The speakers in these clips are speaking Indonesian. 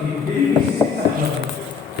seperti itu. Jadi bisnis kita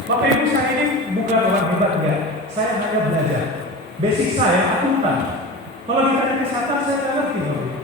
Bapak Ibu, saya ini bukan orang hebat enggak. Saya hanya belajar. Basic saya akuntan. Kalau ditanya kesehatan saya nggak ngerti Bapak Ibu.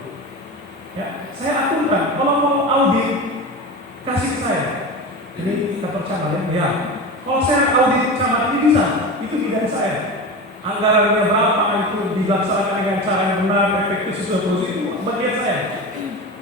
Ya, saya akuntan. Kalau mau audit kasih ke saya. Ini kantor camat ya. Kalau saya audit camat ini bisa. Itu bidang saya. Anggarannya berapa itu dilaksanakan dengan cara yang benar, efektif sesuai prosedur itu bagian saya.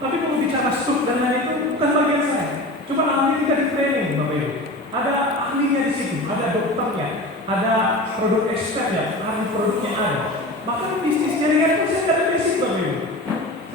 Tapi kalau bicara struktur dan lain itu bukan bagian saya. Cuma ahli tidak di training Bapak Ibu. Ada ahlinya di situ, ada dokternya, ada produk expertnya, ahli produknya ada. Maka bisnis jaringan itu saya tidak ada basic Bapak Ibu.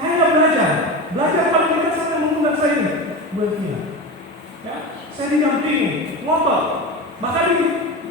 Saya nggak belajar. Belajar paling tidak saya menggunakan saya ini. Berarti ya, saya didampingi, ngotot. Bahkan ini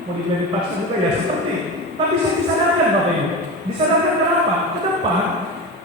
mau diimplementasi juga ya seperti. Tapi saya disadarkan Bapak Ibu. Disadarkan kenapa? Ke depan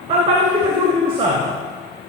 tantangan kita jauh lebih besar.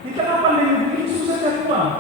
Di tengah pandemi begini susah cari uang.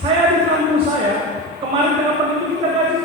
Saya di kampung saya kemarin kenapa itu kita gaji?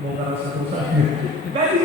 Mau ngerasa perusahaan gaji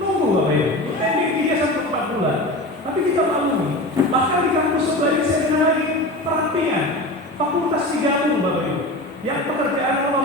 nunggu Bapak Ibu. Ini 3-4 bulan. Tapi kita malu. Bahkan di kampus sebelah ini saya dengar lagi perapian fakultas 30 Bapak Ibu. Yang pekerjaan kalau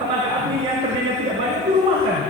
tenaga ahli yang kerjanya tidak banyak dirumahkan.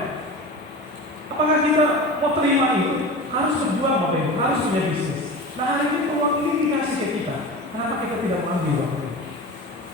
Apakah kita mau terima itu? Harus berjuang Bapak Ibu, harus punya bisnis. Nah hari ini peluang ini dikasih ke kita. Kenapa kita tidak mengambil Bapak Ibu?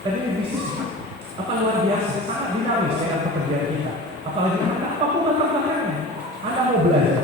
Tadi ini bisnis apa luar biasa, sangat dinamis dengan pekerjaan kita. Apalagi apapun latar belakangnya, Anda mau belajar,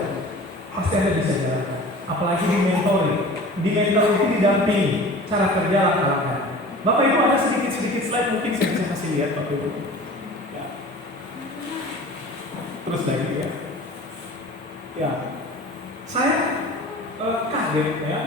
pasti Anda bisa jalankan. Apalagi di mentoring, di mentor itu didampingi cara kerja langkah-langkah. Bapak Ibu ada sedikit slide mungkin saya bisa kasih lihat Bapak Ibu. Ya. Terus lagi ya. Ya, saya kaget ya.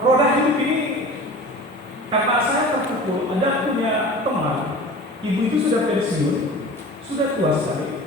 Roda hidup ini karena saya terpukul. Ada punya teman, ibu itu sudah pensiun, sudah tua sekali.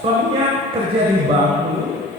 Suaminya kerja di bank dulu,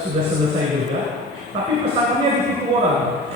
sudah selesai juga. Tapi pesangonnya ditipu orang.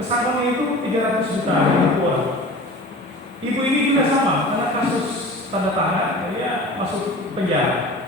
Pesangonnya itu 300 juta ditipu orang. Ibu ini juga sama, karena kasus tanda tangan, dia masuk penjara.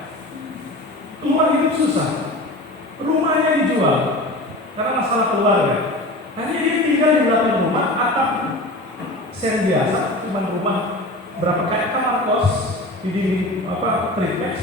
Keluar hidup susah. Rumahnya dijual karena masalah keluarga. Hanya dia tinggal di belakang rumah, atap seng biasa, cuma rumah berapa kayak kamar kos di triplex.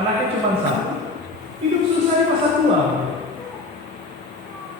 Anaknya cuma satu. Hidup susah masa tua.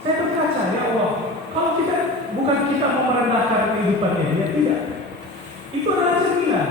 Saya berkaca, ya Allah, kalau kita bukan kita mau merendahkan kehidupannya, ya tidak. Itu adalah cerminan.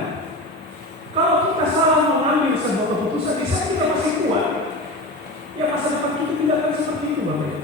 Kalau kita salah mengambil sebuah keputusan, bisa kita masih kuat. Ya masa depan kita tidak akan seperti itu, Bapak Ibu.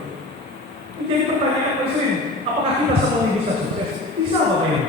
Ini jadi pertanyaan presiden, apakah kita semua ini bisa sukses? Bisa, Bapak Ibu.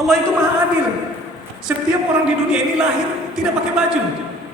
Allah itu maha adil. Setiap orang di dunia ini lahir tidak pakai baju.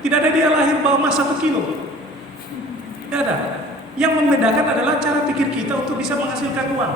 Tidak ada dia lahir bawa emas 1 kilo. Tidak ada. Yang membedakan adalah cara pikir kita untuk bisa menghasilkan uang.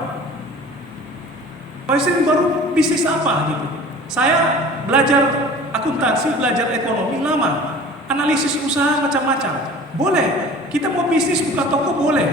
Presiden baru bisnis apa gitu. Saya belajar akuntansi, belajar ekonomi lama. Analisis usaha macam-macam. Boleh. Kita mau bisnis buka toko boleh.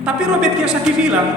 Tapi Robert Kiyosaki bilang,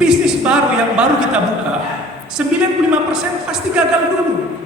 bisnis baru yang baru kita buka, 95% pasti gagal dulu.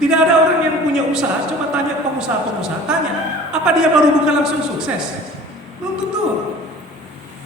Tidak ada orang yang punya usaha, coba tanya pengusaha-pengusaha, tanya, apa dia baru buka langsung sukses? Belum tentu.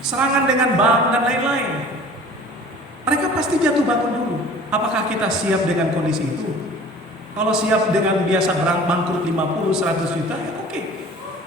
Serangan dengan bank dan lain-lain. Mereka pasti jatuh bangun dulu. Apakah kita siap dengan kondisi itu? Kalau siap dengan biasa bangkrut 50-100 juta, ya oke.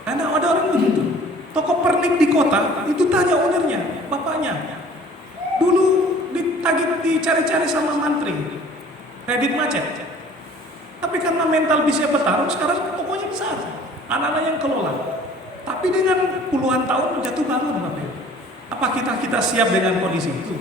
Karena ada orang begitu. Toko pernik di kota, itu tanya ownernya, bapaknya. Dulu dicari-cari sama mantri. Kredit macet. Tapi karena mental bisa bertarung, sekarang tokonya besar. Anak-anak yang kelola. Tapi dengan puluhan tahun jatuh bangun, Bapak Ibu. Apa kita siap dengan kondisi itu?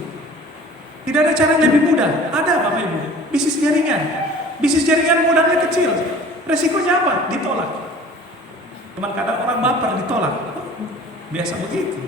Tidak ada cara yang lebih mudah. Ada, Bapak Ibu. Bisnis jaringan. Bisnis jaringan modalnya kecil. Resikonya apa? Ditolak. Cuman kadang orang baper ditolak. Biasa begitu.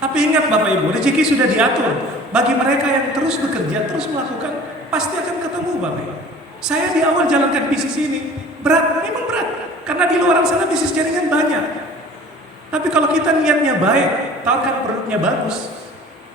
Tapi ingat Bapak Ibu, rezeki sudah diatur. Bagi mereka yang terus bekerja, terus melakukan, pasti akan ketemu, Bapak Ibu. Saya di awal jalankan bisnis ini berat, memang berat. Karena di luar sana bisnis jaringan banyak. Tapi kalau kita niatnya baik, tawarkan produknya bagus,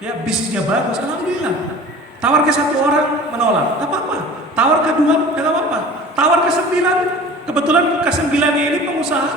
ya bisnisnya bagus, alhamdulillah. Tawar ke 1 orang menolak, tak apa-apa. Tawar ke 2, tidak apa-apa. Tawar ke 9, kebetulan ke 9-nya ini pengusaha,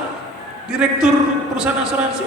direktur perusahaan asuransi.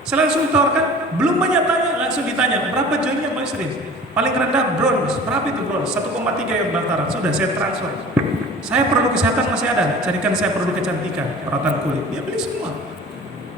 Saya langsung ditawarkan, belum banyak tanya, langsung ditanya, berapa joinnya Pak Isrin? Paling rendah bronze, berapa itu bronze? 1,3 yang pendaftaran, sudah saya transfer. Saya produk kesehatan masih ada, carikan saya produk kecantikan, perawatan kulit. Dia beli semua.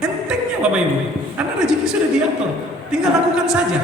Entengnya Bapak Ibu, karena rezeki sudah diatur, tinggal lakukan saja.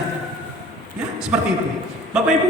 Ya, seperti itu. Bapak Ibu,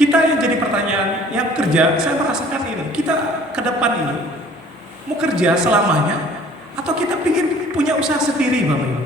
kita yang jadi pertanyaan, yang kerja, saya merasakan ini, kita ke depan ini mau kerja selamanya atau kita ingin punya usaha sendiri Bapak Ibu.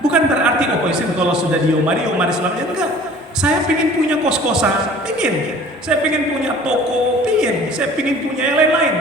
Bukan berarti kalau sudah di Yomari selamanya, enggak. Saya ingin punya kos-kosan, ingin. Saya ingin punya toko, ingin. Saya ingin punya yang lain-lain.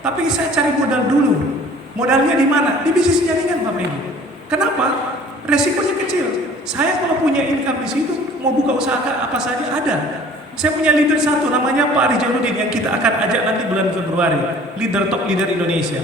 Tapi saya cari modal dulu. Modalnya di mana? Di bisnis jaringan Bapak Ibu. Kenapa? Resikonya kecil. Saya kalau punya income di situ, mau buka usaha apa saja ada. Saya punya leader satu, namanya Pak Rijaludin, yang kita akan ajak nanti bulan Februari. Top leader Indonesia.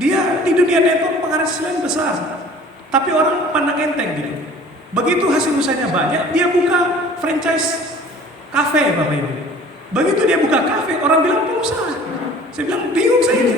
Dia di dunia network penghasilan besar. Tapi orang pandang enteng gitu. Begitu hasil usahanya banyak, dia buka franchise cafe Bapak Ibu. Begitu dia buka cafe, orang bilang pengusaha. Saya bilang bingung saya ini.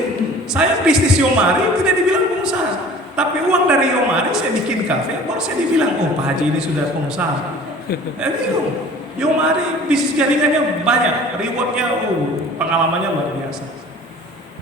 Saya bisnis Yomari tidak dibilang pengusaha. Tapi uang dari Yomari saya bikin cafe, baru saya dibilang, oh Pak Haji ini sudah pengusaha. Bingung. Yomari bisnis jaringannya banyak, rewardnya, pengalamannya luar biasa.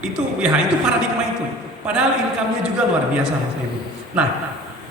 Itu paradigma itu. Padahal income-nya juga luar biasa Bapak Ibu. Nah,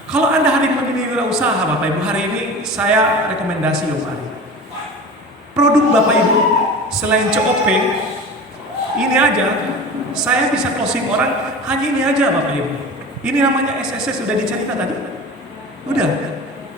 kalau Anda hari ini wirausaha Bapak Ibu, hari ini saya rekomendasi Yomari. Produk Bapak Ibu selain COP ini aja, saya bisa closing orang hanya ini aja Bapak Ibu. Ini namanya SSS, sudah dicerita tadi? Udah.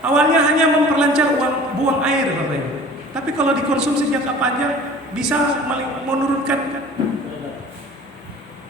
Awalnya hanya memperlancar buang air Bapak Ibu. Tapi kalau dikonsumsi jangka panjang bisa menurunkan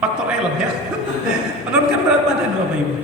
faktor L ya. Menurunkan berat badan Bapak Ibu.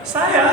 Saya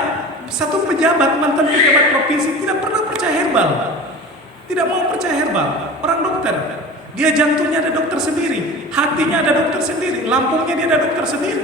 satu mantan pejabat provinsi tidak pernah percaya herbal. Tidak mau percaya herbal. Orang dokter. Dia jantungnya ada dokter sendiri, hatinya ada dokter sendiri, lambungnya dia ada dokter sendiri.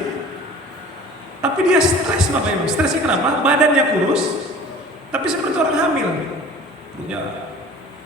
Tapi dia stres Bapak Ibu. Stresnya kenapa? Badannya kurus, tapi seperti orang hamil.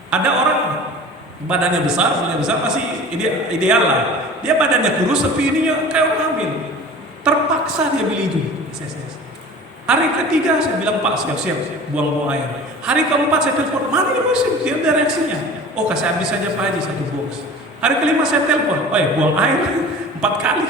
Ada orang badannya besar pasti ideal lah. Dia badannya kurus tapi ininya kayak orang hamil. Terpaksa dia beli itu. Hari ketiga saya bilang, Pak siap-siap buang air. Hari keempat saya telepon, mana ini Mas? Dia ada reaksinya. Oh kasih habis saja Pak Haji 1 box. Hari kelima saya telepon, buang air 4 kali.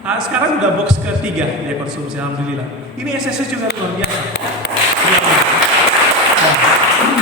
Nah, sekarang udah box ketiga dia konsumsi, alhamdulillah. Ini SSS juga luar biasa.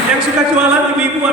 Yang suka jualan ibu-ibu,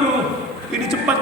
ini cepat.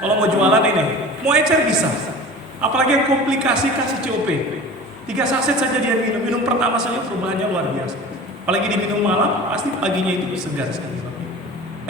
Kalau mau jualan ini, mau ecer bisa. Apalagi yang komplikasi kasih COP. 3 saset saja dia minum pertama saja perubahannya luar biasa. Apalagi diminum malam, pasti paginya itu segar sekali.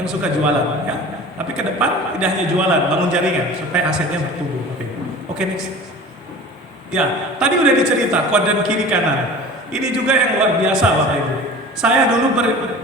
Yang suka jualan, ya. Tapi ke depan tidak hanya jualan, bangun jaringan supaya asetnya bertumbuh. Oke, next. Ya, tadi udah dicerita kuadran kiri kanan. Ini juga yang luar biasa Bapak Ibu. Saya dulu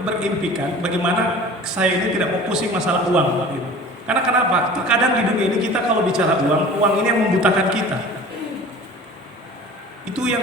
berimpikan bagaimana saya ini tidak mau pusing masalah uang Bapak Ibu. Karena kenapa? Terkadang di dunia ini kita kalau bicara uang ini yang membutakan kita. Itu yang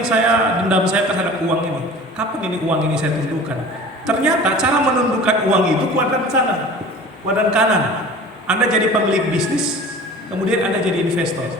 dendam saya terhadap uang ini. Kapan ini uang ini saya tundukkan? Ternyata cara menundukkan uang itu kuadran sana, kuadran kanan. Anda jadi pemilik bisnis, kemudian Anda jadi investor.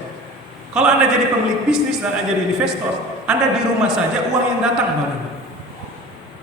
Kalau Anda jadi pemilik bisnis dan Anda jadi investor, Anda di rumah saja uang yang datang Bapak.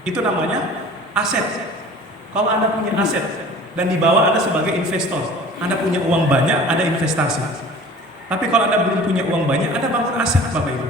Itu namanya aset. Kalau Anda punya aset dan di bawah Anda sebagai investor, Anda punya uang banyak, ada investasi. Tapi kalau Anda belum punya uang banyak, Anda bangun aset Bapak Ibu.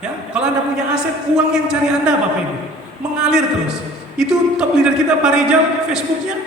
Ya, kalau Anda punya aset, uang yang cari Anda Bapak Ibu mengalir terus. Itu top leader kita Pak Rijal, Facebooknya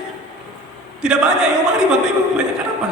tidak banyak Yomari Bapak Ibu, banyak apa?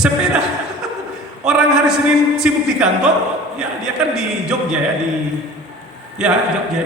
Sepeda. Orang hari Senin sibuk di kantor, ya dia kan di Jogja ya, Jogja,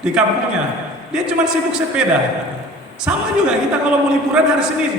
di kampungnya. Dia cuma sibuk sepeda. Sama juga kita kalau mau liburan hari Senin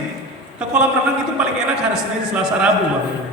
ke kolam renang itu paling enak hari Senin, Selasa, Rabu Bapak Ibu.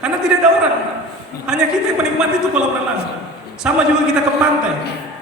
Karena tidak ada orang, hanya kita yang menikmati itu kolam renang. Sama juga kita ke pantai,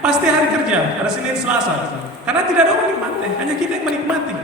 pasti hari kerja, hari Senin, Selasa. Karena tidak ada orang di pantai, hanya kita yang menikmati.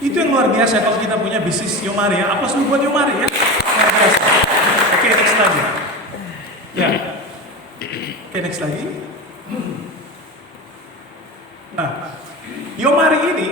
Itu yang luar biasa kalau kita punya bisnis Yomari ya. Apa dulu buat Yomari ya? Luar biasa. Oke, next lagi. Ya. Oke, next lagi. Nah, Yomari ini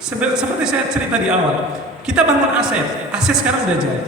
seperti saya cerita di awal, kita bangun aset sekarang udah jadi.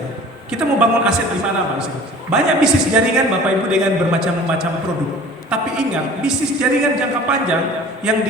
Kita mau bangun aset di mana Pak? Banyak bisnis jaringan Bapak Ibu dengan bermacam-macam produk. Tapi ingat, bisnis jaringan jangka panjang yang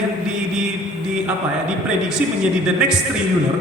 diprediksi menjadi the next trillionaire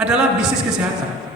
adalah bisnis kesehatan.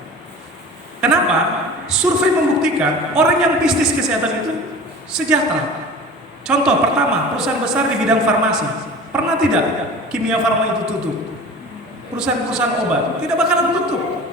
Kenapa? Survei membuktikan orang yang bisnis kesehatan itu sejahtera. Contoh pertama, perusahaan besar di bidang farmasi. Pernah tidak Kimia Farma itu tutup? Perusahaan-perusahaan obat tidak bakalan tutup.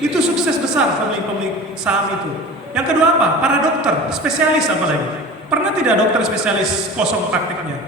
Itu sukses besar pemilik saham itu. Yang kedua apa? Para dokter, spesialis apalagi. Pernah tidak dokter spesialis kosong praktiknya?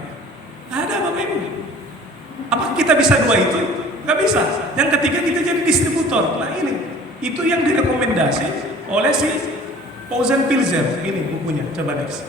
Ada Bapak Ibu. Apa kita bisa dua itu? Nggak bisa. Yang ketiga kita jadi distributor. Nah ini. Itu yang direkomendasi oleh si Pausen Pilzer. Ini bukunya, coba next.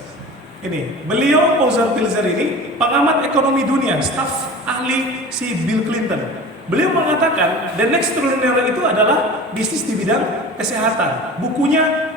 Ini, beliau Pausen Pilzer ini pengamat ekonomi dunia, staf ahli si Bill Clinton. Beliau mengatakan the next trillionaire itu adalah bisnis di bidang kesehatan. Bukunya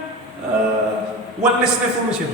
Wellness Revolution.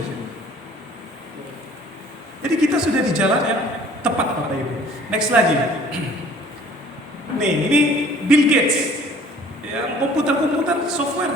Jadi kita sudah di jalan yang tepat Bapak Ibu. Next lagi. Nih, ini Bill Gates. Yang komputer software.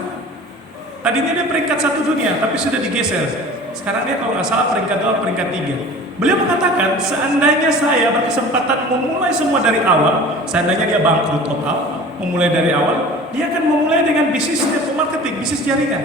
Tadinya dia peringkat 1 dunia, tapi sudah digeser. Sekarang dia kalau nggak salah peringkat 2, peringkat 3. Beliau mengatakan, seandainya saya berkesempatan memulai semua dari awal, seandainya dia bangkrut total, memulai dari awal, dia akan memulai dengan bisnis network marketing, bisnis jaringan.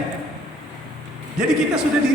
Jadi kita sudah di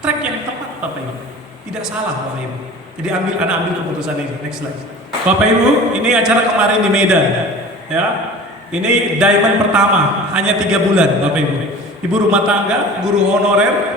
track yang tepat, Bapak Ibu. Tidak salah, Bapak Ibu. Jadi ambil keputusan ini. Next slide. Bapak Ibu, ini acara kemarin di Medan, ya. Ini diamond pertama, hanya 3 bulan Bapak Ibu. Ibu rumah tangga, guru honorer,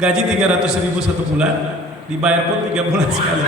gaji 300.000 1 bulan, dibayar pun 3 bulan sekali.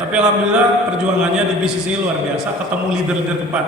Tapi alhamdulillah perjuangannya di bisnis ini luar biasa, ketemu leader-leader depan.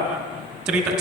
Cerita,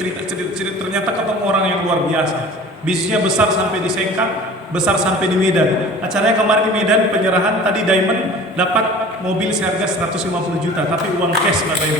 ternyata ketemu orang yang luar biasa. Bisnisnya besar sampai di Sengkang, besar sampai di Medan. Acaranya kemarin di Medan, penyerahan tadi diamond dapat mobil seharga 150 juta, tapi uang cash Bapak Ibu.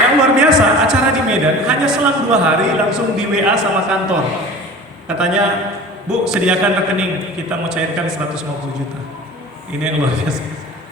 Yang luar biasa, acara di Medan hanya selang 2 hari langsung di WA sama kantor. Katanya, Bu, sediakan rekening, kita mau cairkan 150 juta. Ini yang luar biasa.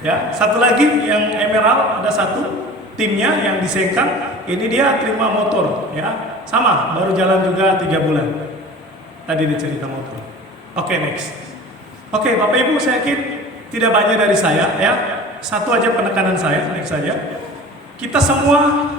Ya, satu lagi yang Emerald, ada satu timnya yang di Sengkang, ini dia terima motor, ya. Sama, baru jalan juga 3 bulan. Tadi dia cerita motor. Oke, next. Oke, Bapak Ibu, saya yakin tidak banyak dari saya, ya. Satu aja penekanan saya, next saja. Kita semua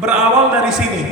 berawal dari sini.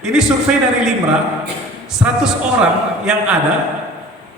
Ini survei dari Limra, 100 orang yang ada,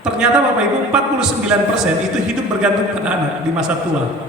ternyata Bapak Ibu 49% itu hidup bergantung pada anak di masa tua.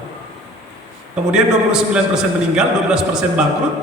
Kemudian 29% meninggal, 12% bangkrut,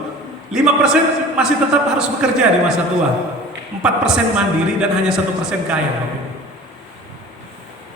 5% masih tetap harus bekerja di masa tua, 4% mandiri dan hanya 1% kaya Bapak Ibu.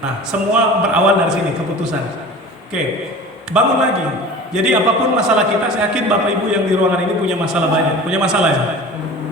Nah, semua berawal dari sini keputusan. Oke, bangun lagi. Jadi apapun masalah kita, saya yakin Bapak Ibu yang di ruangan ini punya masalah banyak. Punya masalah ya?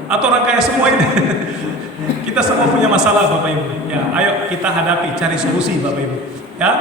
Atau orang kaya semua ini? Kita semua punya masalah Bapak Ibu. Ya, ayo kita hadapi, cari solusi Bapak Ibu. Ya,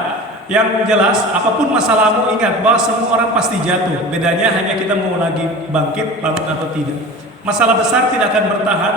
yang jelas apapun masalahmu ingat bahwa semua orang pasti jatuh. Bedanya hanya kita mau lagi bangkit, bangun atau tidak. Masalah besar tidak akan bertahan,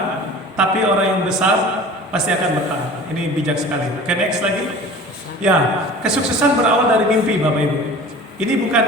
tapi orang yang besar pasti akan bertahan. Ini bijak sekali. Oke, next lagi. Ya, kesuksesan berawal dari mimpi Bapak Ibu. Ini bukan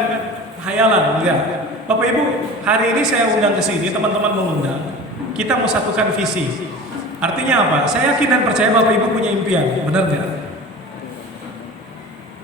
hayalan, enggak. Bapak Ibu, hari ini saya undang ke sini, teman-teman mengundang. Kita mau satukan visi. Artinya apa? Saya yakin dan percaya Bapak Ibu punya impian, benar nggak?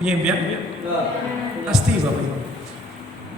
Punya impian? Pasti Bapak Ibu.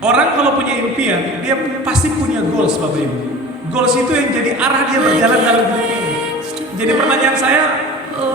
Orang kalau punya impian, dia pasti punya goals Bapak Ibu. Goals itu yang jadi arah dia berjalan dalam hidup ini. Jadi pertanyaan saya,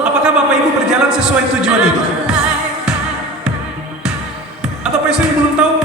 apakah Bapak Ibu berjalan sesuai tujuan itu? Atau Pak Istri belum tahu,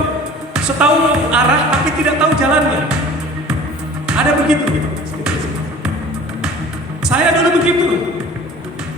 setahu arah tapi tidak tahu jalannya? Ada begitu gitu. Saya dulu begitu.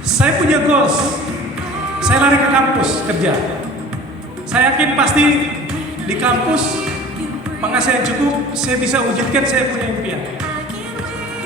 Saya punya goals. Saya lari ke kampus kerja. Saya yakin pasti di kampus penghasilan cukup, saya bisa wujudkan saya punya impian.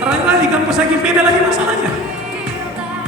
Ternyata di kampus lagi beda lagi masalahnya.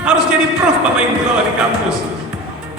Harus jadi prof Bapak Ibu kalau di kampus.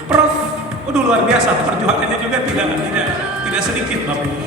Prof, udah luar biasa, perjuangannya juga tidak sedikit Bapak Ibu.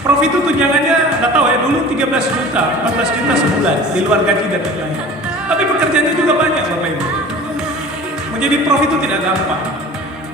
Prof itu tunjangannya nggak tahu ya, dulu 13 juta, 14 juta sebulan di luar gaji dan lain-lain. Tapi pekerjaannya juga banyak Bapak Ibu. Menjadi prof itu tidak gampang,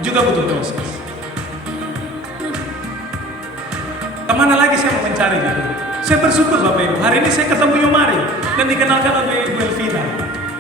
juga butuh proses. Kemana lagi saya mau mencari gitu? Saya bersyukur Bapak Ibu, hari ini saya ketemu Yomari dan dikenalkan oleh Ibu Elvina.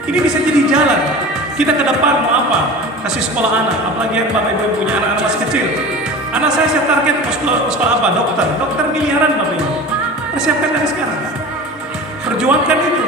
Ini bisa jadi jalan. Kita ke depan mau apa? Kasih sekolah anak, apalagi yang Bapak Ibu yang punya anak-anak masih kecil. Anak saya target mau sekolah apa? Dokter miliaran Bapak Ibu. Persiapkan dari sekarang. Perjuangkan itu.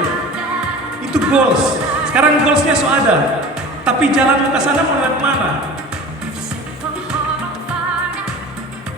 Itu goals. Sekarang goalsnya so ada. Tapi jalan ke sana mau lewat mana?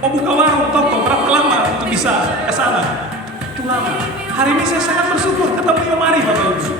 Mau buka warung, toko, berapa lama untuk bisa ke sana? Itu lama. Hari ini saya sangat bersyukur ketemu Yomari Bapak Ibu.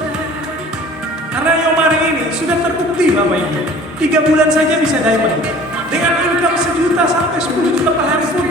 Karena Yomari ini sudah terbukti Bapak Ibu. 3 bulan saja bisa diamond. Dengan income 1 juta sampai 10 juta per hari pun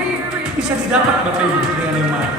bisa didapat Bapak Ibu dengan Yomari.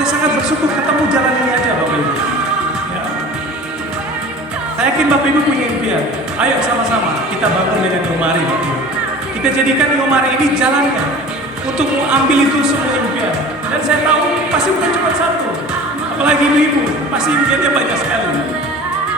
Saya sangat bersyukur ketemu jalan ini aja Bapak Ibu. Ya. Saya yakin Bapak Ibu punya impian. Ayo sama-sama kita bangun dengan Yomari Bapak Ibu. Kita jadikan Yomari ini jalannya untuk mengambil itu semua impian. Dan saya tahu pasti bukan cuma satu. Apalagi ibu-ibu, pasti impiannya banyak sekali.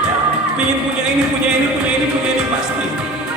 Ya, pengen punya ini pasti.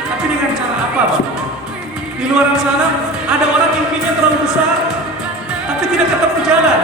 Tapi dengan cara apa, Pak? Di luar sana ada orang impiannya terlalu besar, tapi tidak ketemu jalan.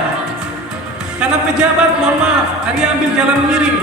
Karena pejabat, mohon maaf, dia ambil jalan miring.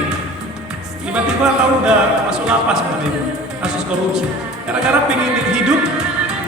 Tiba-tiba tahu udah masuk lapas seperti itu, kasus korupsi. Gara-gara pengen hidup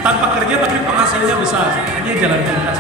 tanpa kerja tapi penghasilannya besar, dia jalan pintas.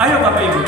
Ayo Bapak Ibu,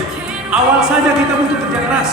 awal saja kita butuh kerja keras.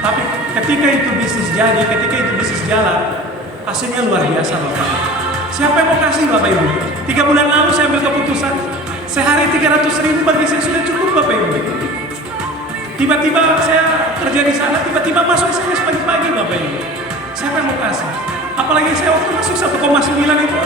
Tapi ketika itu bisnis jadi, ketika itu bisnis jalan, hasilnya luar biasa Bapak. Siapa yang mau kasih Bapak Ibu? 3 bulan lalu saya ambil keputusan, sehari 300.000 bagi saya sudah cukup Bapak Ibu. Tiba-tiba saya kerja di sana, tiba-tiba masuk SMS pagi-pagi Bapak Ibu. Siapa yang mau kasih? Apalagi saya waktu masuk 1,9 itu,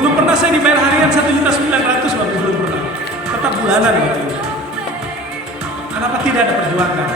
belum pernah saya dibayar harian 1.900.000 Bapak Ibu, belum pernah. Tetap bulanan Bapak Ibu. Kenapa tidak ada perjuangan?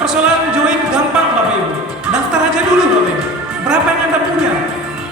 Persoalan join gampang Bapak Ibu. Daftar aja dulu Bapak Ibu. Berapa yang Anda punya?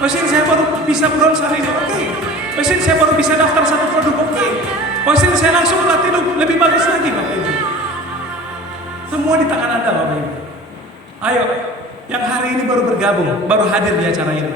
Mesin saya baru bisa bronze hari ini, oke. Mesin saya baru bisa daftar 1 produk, oke. Mesin saya langsung platinum, lebih bagus lagi Bapak Ibu. Semua di tangan Anda Bapak Ibu. Ayo, yang hari ini baru bergabung, baru hadir di acara ini,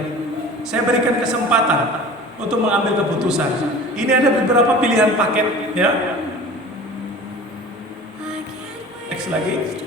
saya berikan kesempatan untuk mengambil keputusan. Ini ada beberapa pilihan paket, ya. Next lagi.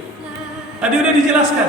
Tadi udah dijelaskan.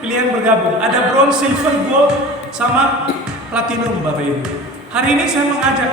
Pilihan bergabung. Ada bronze, silver, gold, sama platinum, Bapak Ibu. Hari ini saya mengajak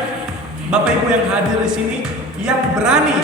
Bapak Ibu yang hadir di sini yang berani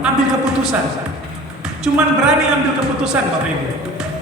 ambil keputusan. Cuman berani ambil keputusan, Bapak Ibu.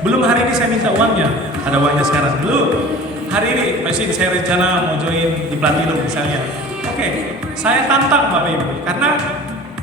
Belum hari ini saya minta uangnya. Ada uangnya sekarang. Belum. Hari ini masih saya rencana mau join di platinum misalnya. Oke, saya tantang Bapak Ibu. Karena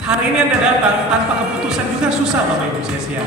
hari ini Anda datang tanpa keputusan juga susah Bapak Ibu, sia-sia.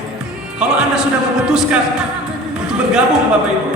Kalau Anda sudah memutuskan untuk bergabung Bapak Ibu,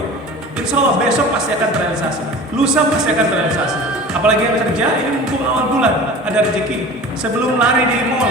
insya Allah besok pasti akan terrealisasi. Lusa pasti akan terrealisasi. Apalagi yang kerja, ini mumpung awal bulan, ada rezeki. Sebelum lari di mall,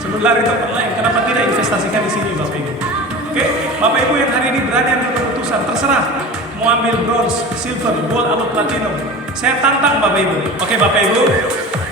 sebelum lari tempat lain, kenapa tidak investasikan di sini Bapak Ibu? Oke, Bapak Ibu yang hari ini berani ambil keputusan, terserah mau ambil bronze, silver, gold, atau platinum. Saya tantang Bapak Ibu. Oke Bapak Ibu,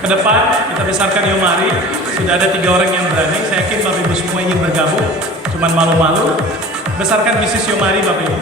ke depan kita besarkan Yomari. Sudah ada 3 orang yang berani. Saya yakin Bapak Ibu semua ingin bergabung, cuman malu-malu. Besarkan bisnis Yomari Bapak Ibu.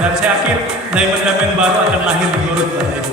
Dan saya yakin diamond-diamond baru akan lahir di Garut Bapak Ibu.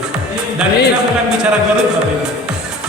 Dan kita bukan bicara Garut Bapak Ibu.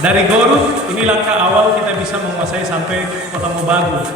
Dari Garut, ini langkah awal kita bisa menguasai sampai Kota Mobagu.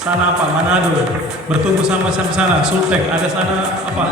Sana apa? Manado. Bertunggu sampai sana. Sulteng. Ada sana apa?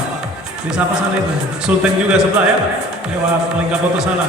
Di apa sana itu? Sulteng juga sebelah ya. Lewat Lengkapoto sana.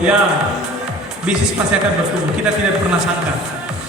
Ya, bisnis pasti akan bertumbuh. Kita tidak pernah sangka.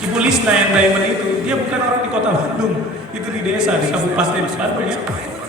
Ibu Lisna yang diamond itu, dia bukan orang di Kota Bandung. Itu di desa, di Kabupaten Bandung ya.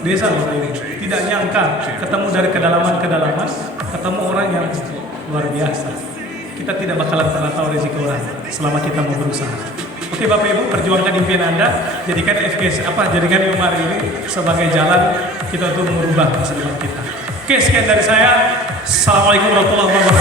Desa loh ini. Tidak nyangka ketemu dari kedalaman-kedalaman, ketemu orang yang luar biasa. Kita tidak bakalan pernah tahu rezeki orang selama kita mau berusaha. Oke Bapak Ibu, perjuangkan impian Anda, jadikan jadikan Yomari ini sebagai jalan kita untuk merubah masa depan kita. Oke, sekian dari saya. Assalamualaikum warahmatullahi wabarakatuh.